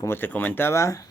Como te comentaba,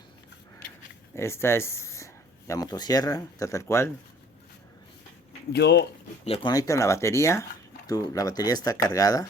esta es la motosierra, está tal cual. Yo le conecto en la batería, la batería está cargada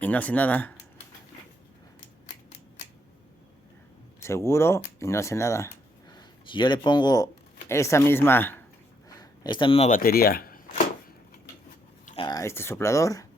y no hace nada. Seguro y no hace nada. Si yo le pongo esta misma batería a este soplador,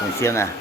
funciona.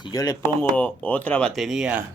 Si yo le pongo otra batería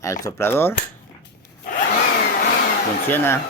al soplador, funciona.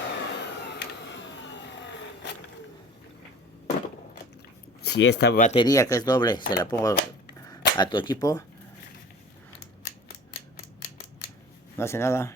Si esta batería, que es doble, se la pongo a tu equipo, no hace nada.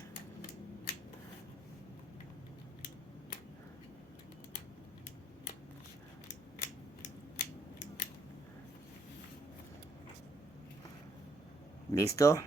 ¿Listo?